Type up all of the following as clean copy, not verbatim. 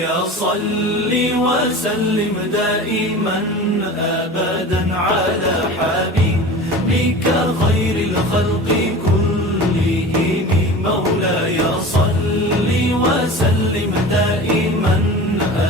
مولاي صل وسلم دائما أبدا على حبيبك خير الخلق كلهم مولاي صل وسلم دائما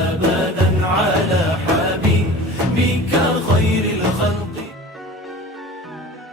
أبدا على حبيبك خير الخلق.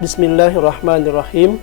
Bismillahirrahmanirrahim.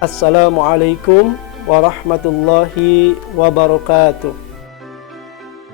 Assalamualaikum warahmatullahi wabarakatuh.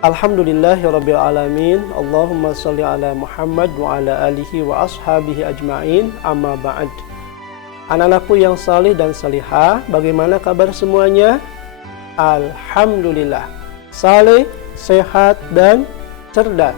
Alhamdulillahirabbil alamin. Allahumma shalli ala Muhammad wa ala alihi wa ashabihi ajmain. Amma ba'd. Anak-anakku yang salih dan salihah, bagaimana kabar semuanya? Alhamdulillah, saleh, sehat dan cerdas.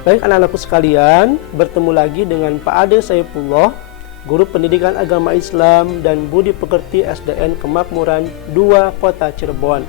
Baik anak-anakku sekalian, bertemu lagi dengan Pak Ade Saifullah, Guru Pendidikan Agama Islam dan Budi Pekerti SDN Kemakmuran 2 Kota Cirebon.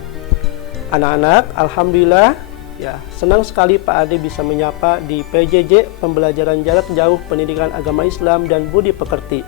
Anak-anak, alhamdulillah ya, senang sekali Pak Ade bisa menyapa di PJJ Pembelajaran Jarak Jauh Pendidikan Agama Islam dan Budi Pekerti.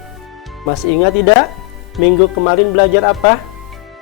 Masih ingat tidak? Minggu kemarin belajar apa?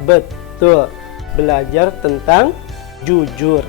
Betul, belajar tentang jujur.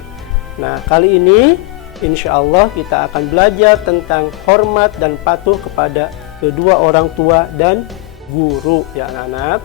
Nah, kali ini insya Allah kita akan belajar tentang hormat dan patuh kepada kedua orang tua dan guru ya anak-anak.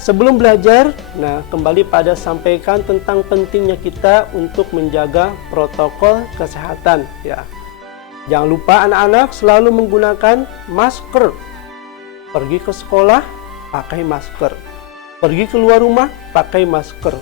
Sebelum belajar, nah kembali pada sampaikan tentang pentingnya kita untuk menjaga protokol kesehatan ya. Jangan lupa anak-anak selalu menggunakan masker. Pergi ke sekolah pakai masker. Pergi keluar rumah pakai masker.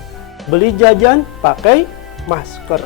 Beli jajan pakai masker.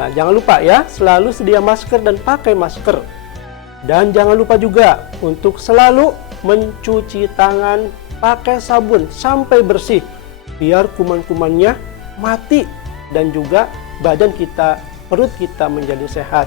Nah, jangan lupa ya, selalu sedia masker dan pakai masker. Dan jangan lupa juga untuk selalu mencuci tangan pakai sabun sampai bersih, biar kuman-kumannya mati dan juga badan kita, perut kita menjadi sehat.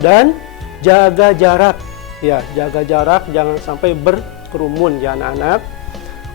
Dan jaga jarak, ya jaga jarak, jangan sampai berkerumun ya anak-anak.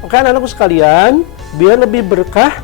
Oke anak-anakku sekalian, biar lebih berkah,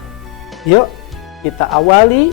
yuk kita awali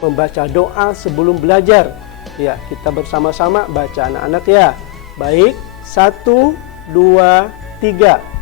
membaca doa sebelum belajar. Ya, kita bersama-sama baca anak-anak ya. Baik, 1, 2, 3.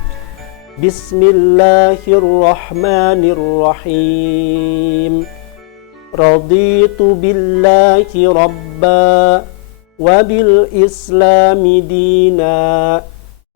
Bismillahirrahmanirrahim. Raditu billahi rabba wa bil islami dina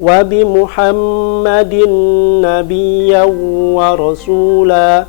wa bi Muhammadin nabiyyan wa rasula.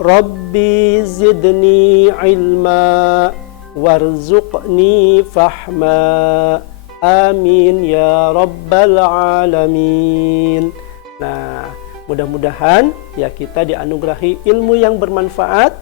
Rabbi zidni ilma warzuqni fahma. Amin ya rabbal alamin. Nah, mudah-mudahan ya kita dianugerahi ilmu yang bermanfaat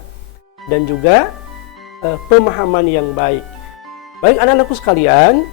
dan juga pemahaman yang baik. Baik anak-anakku sekalian,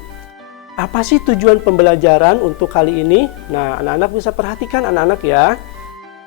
apa sih tujuan pembelajaran untuk kali ini? Nah, anak-anak bisa perhatikan anak-anak ya.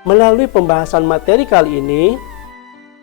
Melalui pembahasan materi kali ini,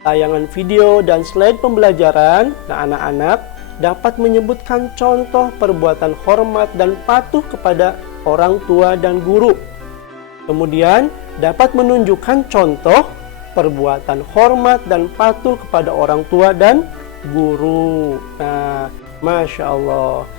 tayangan video dan slide pembelajaran, nah anak-anak dapat menyebutkan contoh perbuatan hormat dan patuh kepada orang tua dan guru. Kemudian dapat menunjukkan contoh perbuatan hormat dan patuh kepada orang tua dan guru. Nah, Masya Allah.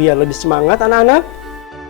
Biar lebih semangat anak-anak,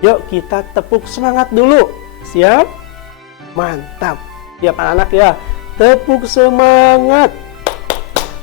yuk kita tepuk semangat dulu. Siap? Mantap. Siap anak-anak ya. Tepuk semangat.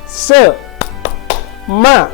Semangat.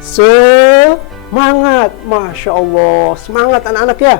Semangat. Masya Allah. Semangat anak-anak ya.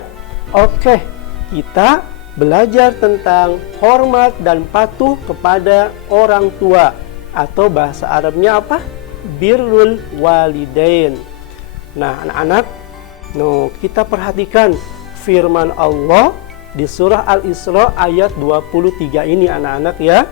Oke, kita belajar tentang hormat dan patuh kepada orang tua, atau bahasa Arabnya apa? Birrul walidain. Nah anak-anak, kita perhatikan firman Allah di surah Al-Isra ayat 23 ini anak-anak ya.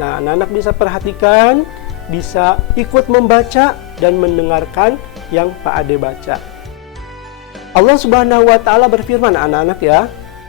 Nah anak-anak bisa perhatikan, bisa ikut membaca dan mendengarkan yang Pak Ade baca. Allah Subhanahu wa taala berfirman anak-anak ya.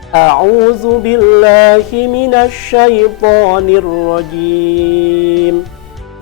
A'udzu billahi minasy syaithanir rajim.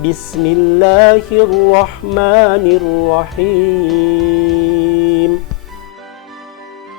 Bismillahirrahmanirrahim.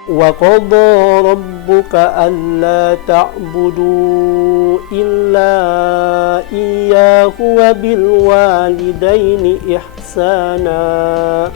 Wa qadha rabbuka alla ta'budu illa iyyahu wa bil walidaini ihsana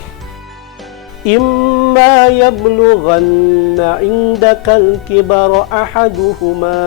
إما يبلغن عندك الكبر أحدهما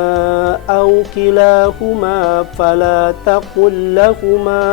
أو كلاهما فلا تقل لهما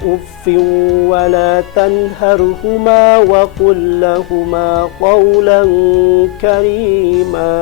أف ولا تنهرهما وقل لهما قولا كريما.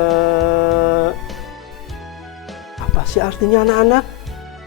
Apa sih artinya anak-anak?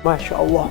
Masya Allah.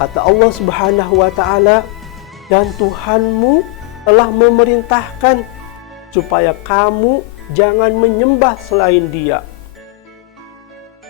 Kata Allah Subhanahu wa Ta'ala, dan Tuhanmu telah memerintahkan supaya kamu jangan menyembah selain Dia.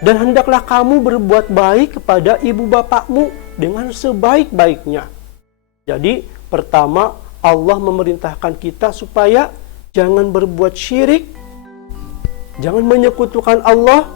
Dan hendaklah kamu berbuat baik kepada ibu bapakmu dengan sebaik-baiknya. Jadi pertama, Allah memerintahkan kita supaya jangan berbuat syirik, jangan menyekutukan Allah.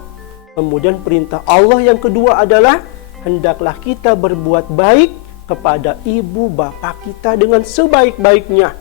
Kemudian perintah Allah yang kedua adalah hendaklah kita berbuat baik kepada ibu bapak kita dengan sebaik-baiknya.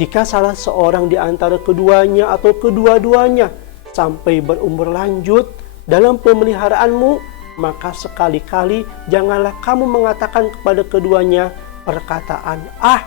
Jika salah seorang di antara keduanya atau kedua-duanya sampai berumur lanjut dalam pemeliharaanmu, maka sekali-kali janganlah kamu mengatakan kepada keduanya perkataan "ah",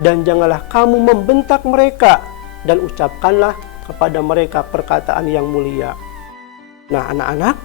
dan janganlah kamu membentak mereka, dan ucapkanlah kepada mereka perkataan yang mulia. Nah anak-anak,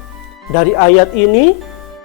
dari ayat ini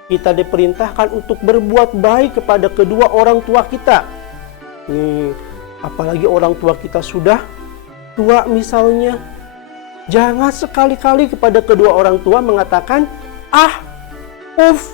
kita diperintahkan untuk berbuat baik kepada kedua orang tua kita. Nih, apalagi orang tua kita sudah tua misalnya, jangan sekali-kali kepada kedua orang tua mengatakan "ah", "uf".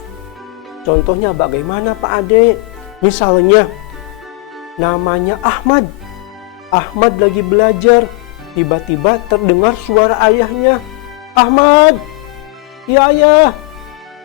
Contohnya bagaimana Pak Ade? Misalnya namanya Ahmad. Ahmad lagi belajar, tiba-tiba terdengar suara ayahnya. "Ahmad, ya ayah."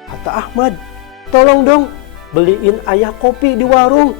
Kata Ahmad, "Tolong dong beliin ayah kopi di warung."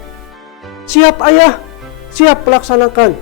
"Siap ayah, siap pelaksanakan."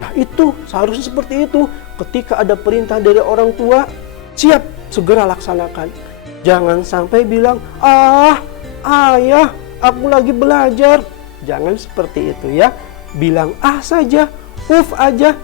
Nah itu seharusnya seperti itu. Ketika ada perintah dari orang tua, siap segera laksanakan. Jangan sampai bilang "ah ayah, aku lagi belajar." Jangan seperti itu ya. Bilang "ah" saja, "uf" aja.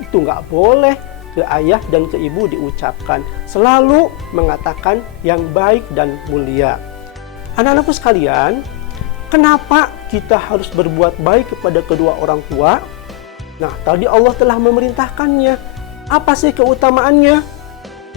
Itu nggak boleh. Ke ayah dan ke ibu diucapkan. Selalu mengatakan yang baik dan mulia. Anak-anakku sekalian, kenapa kita harus berbuat baik kepada kedua orang tua? Nah, tadi Allah telah memerintahkannya. Apa sih keutamaannya?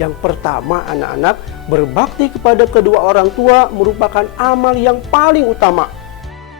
Yang pertama anak-anak, berbakti kepada kedua orang tua merupakan amal yang paling utama.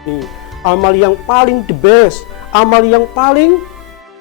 Nih, amal yang paling the best, amal yang paling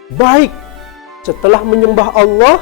baik. Setelah menyembah Allah,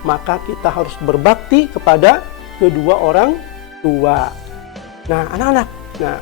maka kita harus berbakti kepada kedua orang tua. Nah, anak-anak. Nah,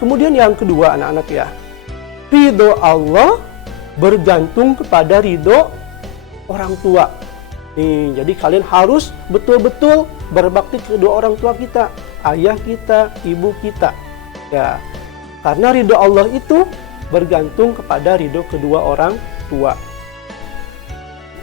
kemudian yang kedua anak-anak ya. Ridho Allah bergantung kepada ridho orang tua. Nih, jadi kalian harus betul-betul berbakti kedua orang tua kita, ayah kita, ibu kita. Ya. Karena ridho Allah itu bergantung kepada ridho kedua orang tua.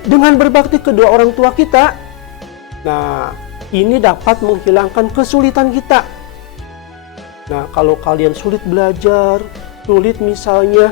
Dengan berbakti kedua orang tua kita, nah ini dapat menghilangkan kesulitan kita. Nah kalau kalian sulit belajar, sulit misalnya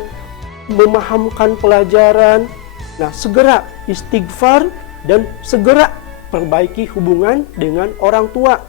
memahamkan pelajaran, nah segera istighfar dan segera perbaiki hubungan dengan orang tua.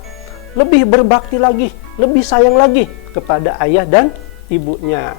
Lebih berbakti lagi, lebih sayang lagi kepada ayah dan ibunya.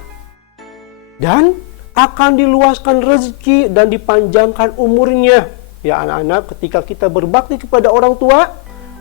Dan akan diluaskan rezeki dan dipanjangkan umurnya. Ya anak-anak, ketika kita berbakti kepada orang tua,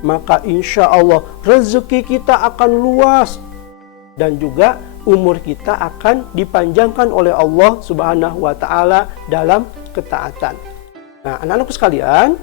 maka insya Allah rezeki kita akan luas. Dan juga umur kita akan dipanjangkan oleh Allah Subhanahu wa Ta'ala dalam ketaatan. Nah anak-anakku sekalian,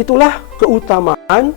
itulah keutamaan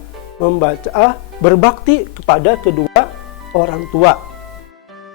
berbakti kepada kedua orang tua.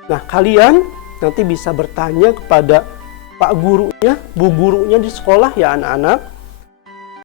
Nah kalian nanti bisa bertanya kepada pak gurunya, bu gurunya di sekolah ya anak-anak.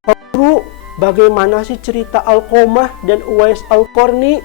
"Pak Guru, bagaimana sih cerita Alqamah dan Uwais Al-Qarni?"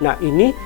Nah ini,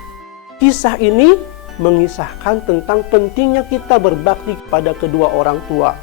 kisah ini mengisahkan tentang pentingnya kita berbakti kepada kedua orang tua.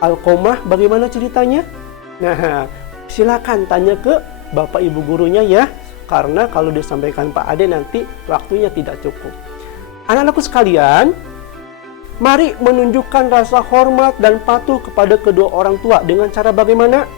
Alqamah bagaimana ceritanya? Nah silakan tanya ke bapak ibu gurunya ya. Karena kalau disampaikan Pak Ade nanti waktunya tidak cukup. Anak-anakku sekalian, mari menunjukkan rasa hormat dan patuh kepada kedua orang tua dengan cara bagaimana?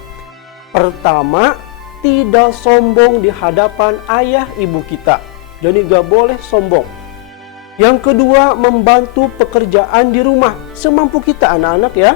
Pertama, tidak sombong di hadapan ayah ibu kita. Jadi gak boleh sombong. Yang kedua, membantu pekerjaan di rumah semampu kita anak-anak ya.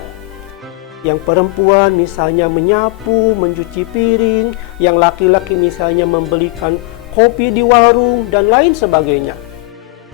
Yang perempuan misalnya menyapu, mencuci piring, yang laki-laki misalnya membelikan kopi di warung dan lain sebagainya.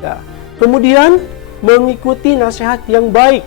Ya. Kemudian mengikuti nasihat yang baik.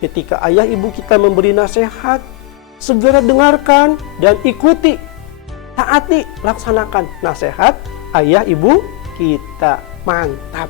Ketika ayah ibu kita memberi nasihat, segera dengarkan dan ikuti. Taati, laksanakan nasihat ayah ibu kita. Mantap.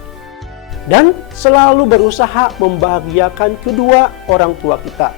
Dan selalu berusaha membahagiakan kedua orang tua kita.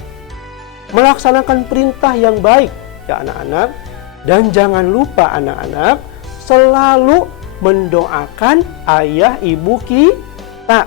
Melaksanakan perintah yang baik ya anak-anak. Dan jangan lupa anak-anak selalu mendoakan ayah ibu kita.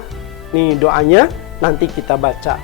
Nih doanya nanti kita baca.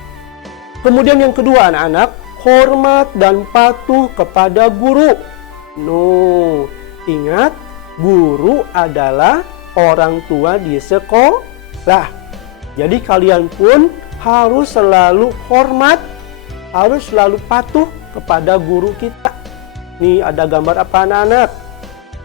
Kemudian yang kedua anak-anak, hormat dan patuh kepada guru. Ingat, guru adalah orang tua di sekolah. Jadi kalian pun harus selalu hormat, harus selalu patuh kepada guru kita. Nih ada gambar apa anak-anak?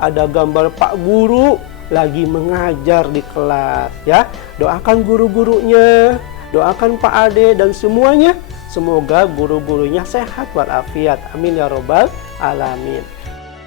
Ada gambar Pak Guru lagi mengajar di kelas ya. Doakan guru-gurunya, doakan Pak Ade dan semuanya. Semoga guru-gurunya sehat walafiat. Amin ya robbal alamin.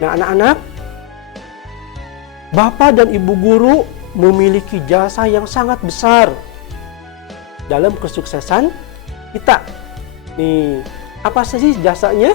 Nah anak-anak, Bapak dan Ibu guru memiliki jasa yang sangat besar dalam kesuksesan kita. Nih, apa sih jasanya?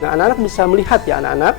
Nah, anak-anak bisa melihat ya anak-anak.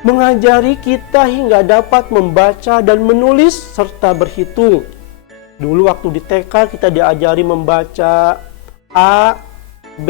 Mengajari kita hingga dapat membaca dan menulis serta berhitung. Dulu waktu di TK kita diajari membaca A, B,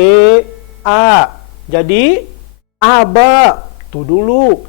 A. Jadi, aba. Tuh dulu.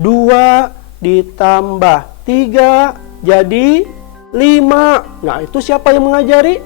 2 ditambah 3 jadi 5. Nah, itu siapa yang mengajari?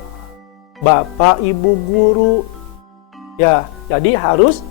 Bapak, Ibu guru. Ya, jadi harus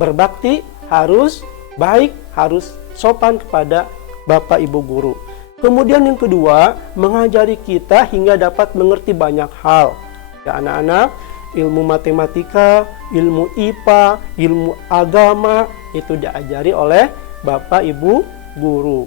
berbakti, harus baik, harus sopan kepada Bapak Ibu guru. Kemudian yang kedua, mengajari kita hingga dapat mengerti banyak hal. Ya anak-anak, ilmu matematika, ilmu IPA, ilmu agama, itu diajari oleh Bapak Ibu guru.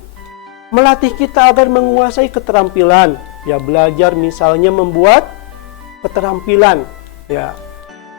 Melatih kita agar menguasai keterampilan. Ya belajar misalnya membuat keterampilan. Ya.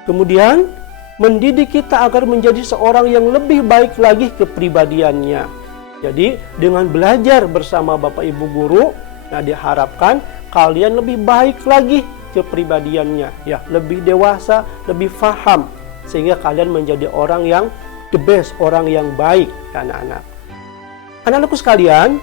Kemudian mendidik kita agar menjadi seorang yang lebih baik lagi kepribadiannya. Jadi dengan belajar bersama Bapak Ibu guru, nah diharapkan kalian lebih baik lagi kepribadiannya, ya lebih dewasa, lebih faham, sehingga kalian menjadi orang yang the best, orang yang baik, ya, anak-anak. Anak-anakku sekalian,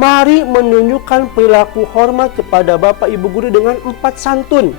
mari menunjukkan perilaku hormat kepada Bapak Ibu guru dengan 4 santun.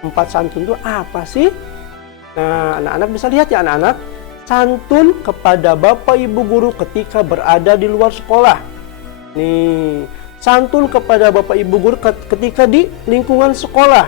4 santun itu apa sih? Nah, anak-anak bisa lihat ya anak-anak. Santun kepada Bapak Ibu guru ketika berada di luar sekolah. Nih, santun kepada Bapak Ibu guru ketika di lingkungan sekolah.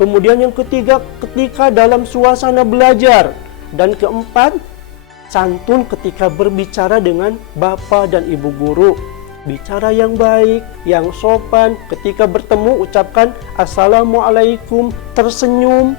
Kemudian yang ketiga, ketika dalam suasana belajar. Dan keempat, santun ketika berbicara dengan Bapak dan Ibu guru. Bicara yang baik, yang sopan. Ketika bertemu ucapkan Assalamualaikum, tersenyum.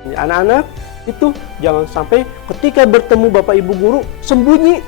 Anak-anak, itu jangan sampai ketika bertemu Bapak Ibu guru sembunyi.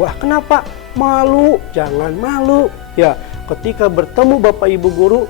Wah, kenapa? Malu. Jangan malu. Ya, ketika bertemu Bapak Ibu guru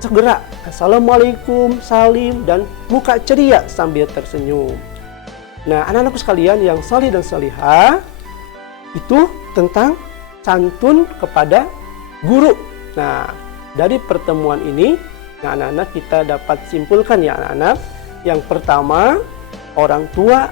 segera Assalamualaikum, salim, dan muka ceria sambil tersenyum. Nah, anak-anakku sekalian yang salih dan salihah, itu tentang santun kepada guru. Nah, dari pertemuan ini, nah anak-anak kita dapat simpulkan ya anak-anak. Yang pertama, orang tua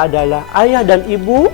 adalah ayah dan ibu.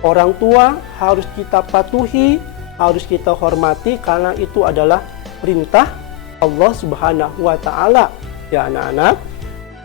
Orang tua harus kita patuhi, harus kita hormati karena itu adalah perintah Allah Subhanahu wa taala. Ya anak-anak.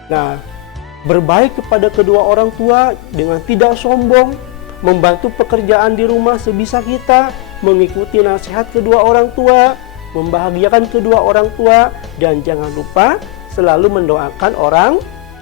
Nah, berbaik kepada kedua orang tua dengan tidak sombong, membantu pekerjaan di rumah sebisa kita, mengikuti nasihat kedua orang tua, membahagiakan kedua orang tua, dan jangan lupa selalu mendoakan orang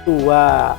tua.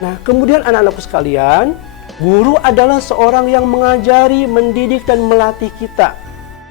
Nah, kemudian anak-anakku sekalian, guru adalah seorang yang mengajari, mendidik, dan melatih kita.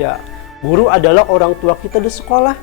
Ya, guru adalah orang tua kita di sekolah.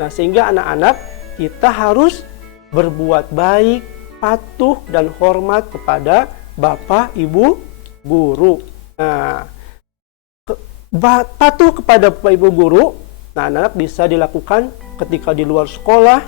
Nah, sehingga anak-anak kita harus berbuat baik, patuh, dan hormat kepada Bapak, Ibu guru. Nah, patuh kepada Bapak Ibu guru, nah anak-anak bisa dilakukan ketika di luar sekolah,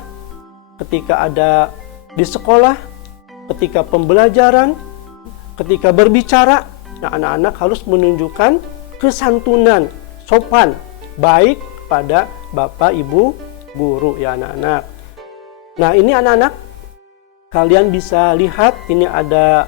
ketika ada di sekolah, ketika pembelajaran, ketika berbicara. Nah, anak-anak harus menunjukkan kesantunan, sopan, baik pada Bapak Ibu guru ya anak-anak. Nah, ini anak-anak, kalian bisa lihat ini ada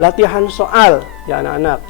latihan soal ya anak-anak.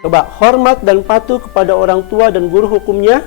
Coba, hormat dan patuh kepada orang tua dan guru hukumnya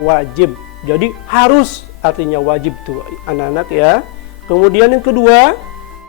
wajib. Jadi harus, artinya wajib tuh anak-anak ya. Kemudian yang kedua,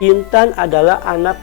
Intan adalah anak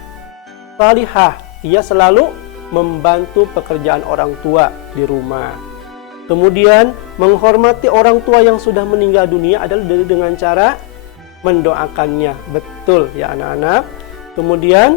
salihah. Ia selalu membantu pekerjaan orang tua di rumah. Kemudian menghormati orang tua yang sudah meninggal dunia adalah dengan cara mendoakannya. Betul ya anak-anak. Kemudian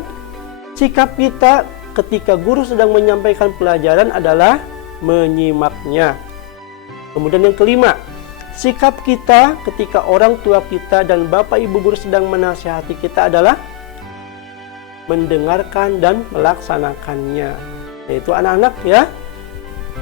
sikap kita ketika guru sedang menyampaikan pelajaran adalah menyimaknya. Kemudian yang kelima, sikap kita ketika orang tua kita dan Bapak Ibu guru sedang menasihati kita adalah mendengarkan dan melaksanakannya. Yaitu anak-anak ya,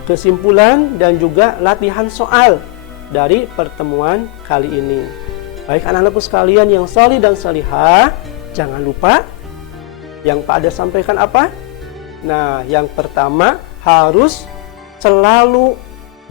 kesimpulan dan juga latihan soal dari pertemuan kali ini. Baik anak-anakku sekalian yang salih dan salihah, jangan lupa yang Pak Ade sampaikan apa? Nah, yang pertama harus selalu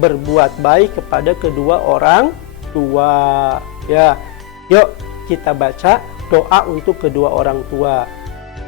berbuat baik kepada kedua orang tua. Ya, yuk kita baca doa untuk kedua orang tua.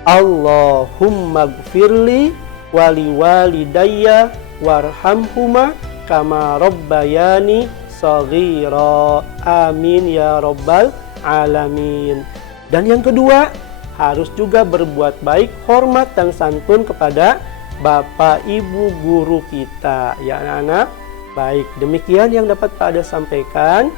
Allahumma gfirli wali walidayya warhamhuma kama rabbayani shaghira. Amin ya rabbal alamin. Dan yang kedua, harus juga berbuat baik, hormat dan santun kepada Bapak Ibu guru kita ya anak-anak. Baik, demikian yang dapat Pak Ade sampaikan.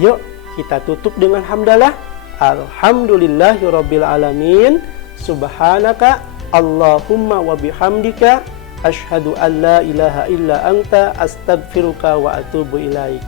Yuk kita tutup dengan hamdalah. Alhamdulillahirabbil alamin. Subhanaka Allahumma wa bihamdika asyhadu an la ilaha illa anta astaghfiruka wa atubu ilaik.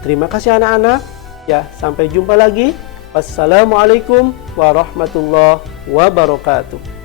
Terima kasih anak-anak. Ya, sampai jumpa lagi. Wassalamualaikum warahmatullahi wabarakatuh.